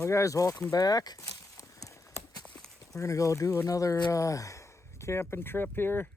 Well, guys, welcome back. We're gonna go do another camping trip here.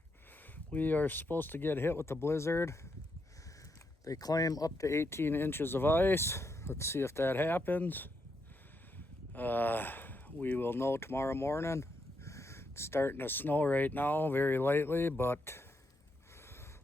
We are supposed to get hit with the blizzard. They claim up to 18 inches of ice. Let's see if that happens. We will know tomorrow morning. It's starting to snow right now, very lightly, but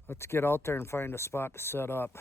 let's get out there and find a spot to set up.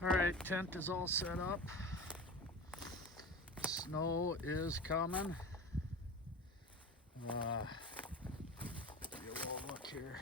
All right, tent is all set up. Snow is coming. Give you a little look here.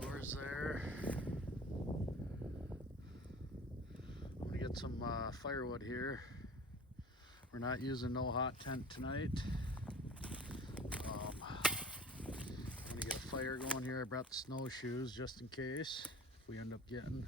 Doors there. I'm gonna get some firewood here. We're not using no hot tent tonight. I'm gonna get a fire going here. I brought the snowshoes just in case if we end up getting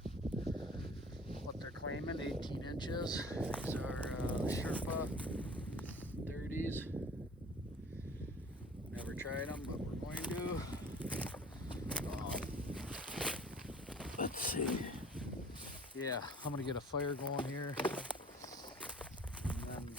what they're claiming, 18 inches. These are Sherpa 30s. Never tried them, but we're going to. Let's see. Yeah, I'm gonna get a fire going here and then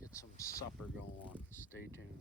get some supper going. Stay tuned.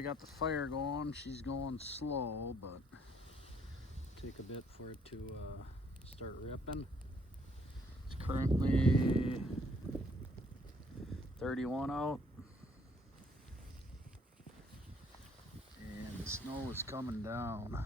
I got the fire going. She's going slow, but take a bit for it to start ripping. It's currently 31 out, and the snow is coming down.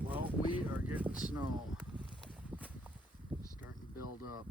Well, we are getting snow. Starting to build up.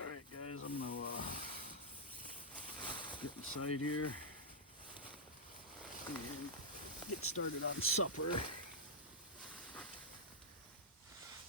Alright guys, I'm gonna get inside here and get started on supper.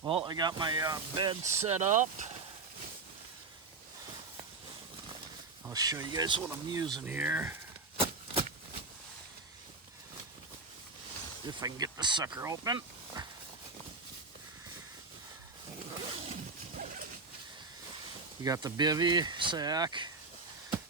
Well, I got my bed set up. I'll show you guys what I'm using here. If I can get the sucker open. We got the Bivy sack,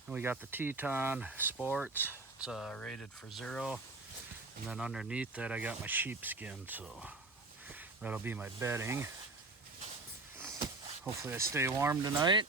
and we got the Teton Sports. It's rated for 0. And then underneath that I got my sheepskin, so that'll be my bedding. Hopefully I stay warm tonight.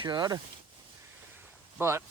Should. But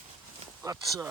let's get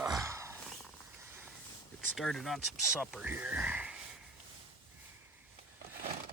started on some supper here.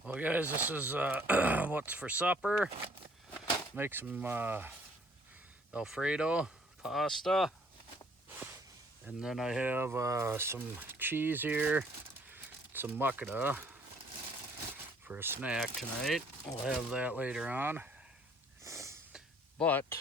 Well guys, this is what's for supper. Make some Alfredo pasta, and then I have some cheese here, some muckata for a snack tonight. We'll have that later on, but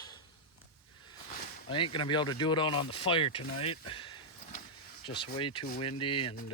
I ain't gonna be able to do it out on the fire tonight. Just way too windy and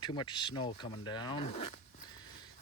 too much snow coming down,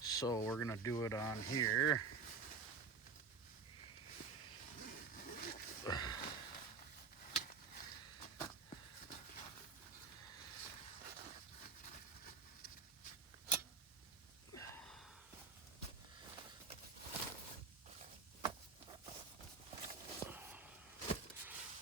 so we're gonna do it on here.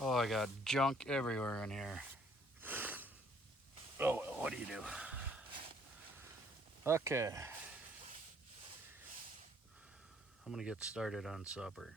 Oh, I got junk everywhere in here. Oh, well, what do you do? Okay. I'm gonna get started on supper.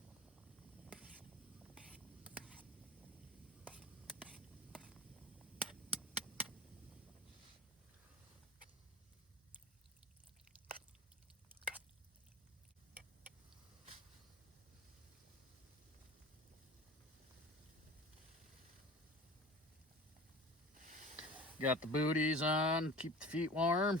Got the booties on, keep the feet warm.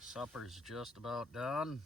Supper's just about done.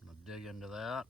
I'm gonna dig into that.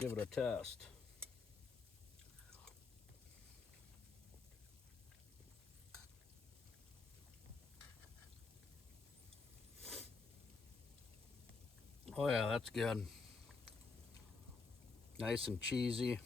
give it a test. Oh yeah, that's good. Nice and cheesy.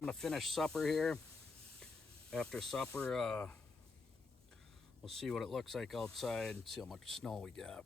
I'm gonna finish supper here. After supper, we'll see what it looks like outside and see how much snow we got.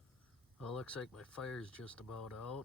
Well, it looks like my fire's just about out.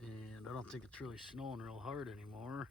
And I don't think it's really snowing real hard anymore.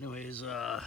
Anyways, I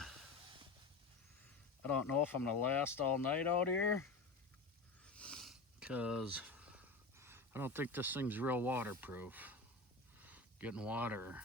don't know if I'm gonna last all night out here, because I don't think this thing's real waterproof. Getting water.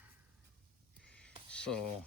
So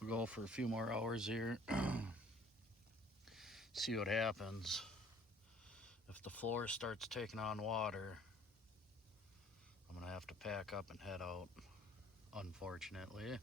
we'll go for a few more hours here. See what happens. If the floor starts taking on water, I'm gonna have to pack up and head out, unfortunately.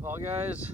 Well guys,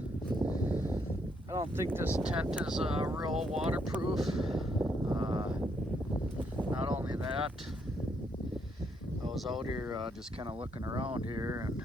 I don't think this tent is real waterproof. Not only that, I was out here just kind of looking around here, and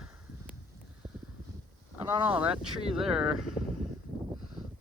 I don't know, that tree there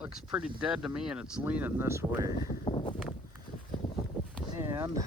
looks pretty dead to me, and it's leaning this way. And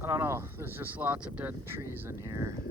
I don't know, there's just lots of dead trees in here.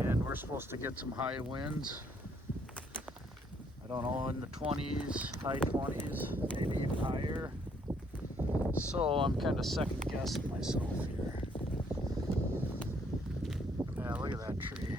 And we're supposed to get some high winds. I don't know, in the 20s, high 20s, maybe even higher. So I'm kind of second guessing myself here. Yeah, look at that tree.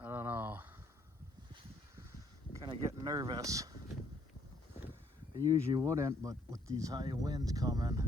I don't know. Kind of getting nervous. I usually wouldn't, but with these high winds coming,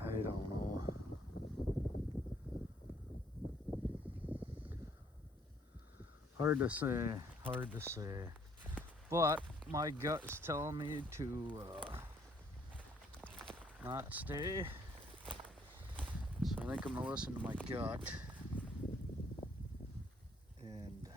I don't know. Hard to say, hard to say. But my gut is telling me to not stay. So I think I'm gonna listen to my gut. And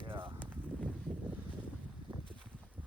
yeah,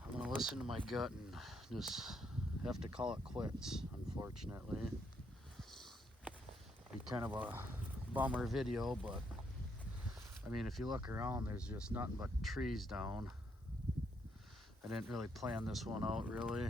I'm gonna listen to my gut and just have to call it quits, unfortunately. Be kind of a bummer video, but I mean, if you look around, there's just nothing but trees down. I didn't really plan this one out, really.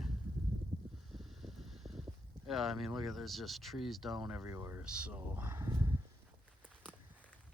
Yeah, I mean, look at, there's just trees down everywhere, so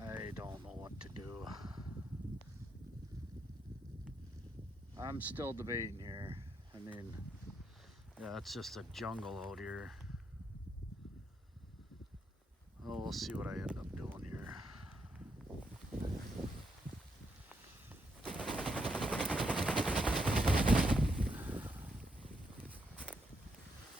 I don't know what to do. I'm still debating here. I mean, yeah, it's just a jungle out here. Well, we'll see what I end up doing here.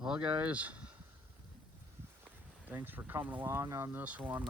Well guys, thanks for coming along on this one.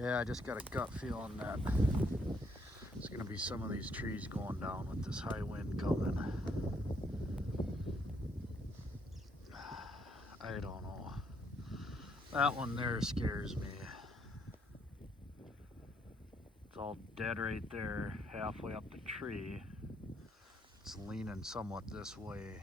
Yeah, I just got a gut feeling that there's gonna be some of these trees going down with this high wind coming. I don't know. That one there scares me. It's all dead right there, halfway up the tree. It's leaning somewhat this way.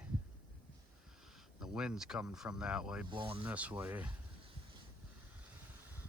The wind's coming from that way, blowing this way.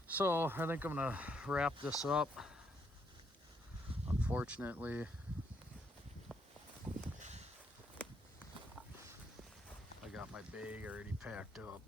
So I think I'm gonna wrap this up. Unfortunately, I got my bag already packed up.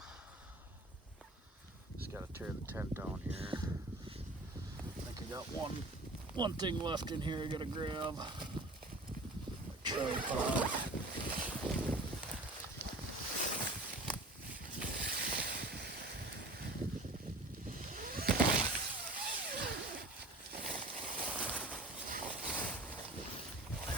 Just gotta tear the tent down here. I think I got one thing left in here I gotta grab. A tripod.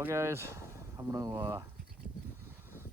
Well guys, I'm gonna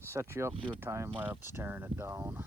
set you up, do a time lapse tearing it down.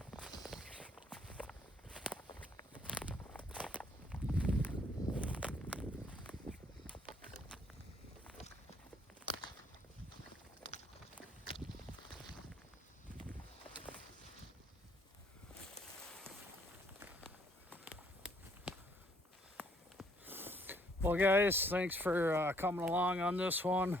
Well guys, thanks for coming along on this one.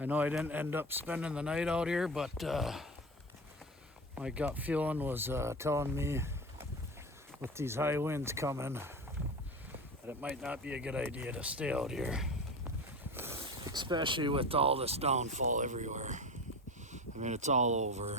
I know I didn't end up spending the night out here, but my gut feeling was telling me with these high winds coming that it might not be a good idea to stay out here, especially with all this downfall everywhere. I mean, it's all over.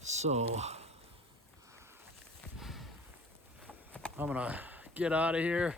So I'm gonna get out of here,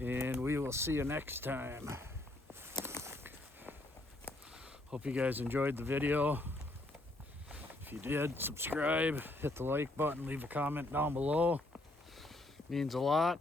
and we will see you next time. Hope you guys enjoyed the video. If you did, subscribe, hit the like button, leave a comment down below. Means a lot.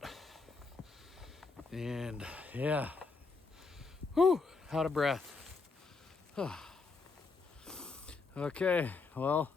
And yeah, whew, out of breath. Okay, well,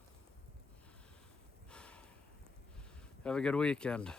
have a good weekend.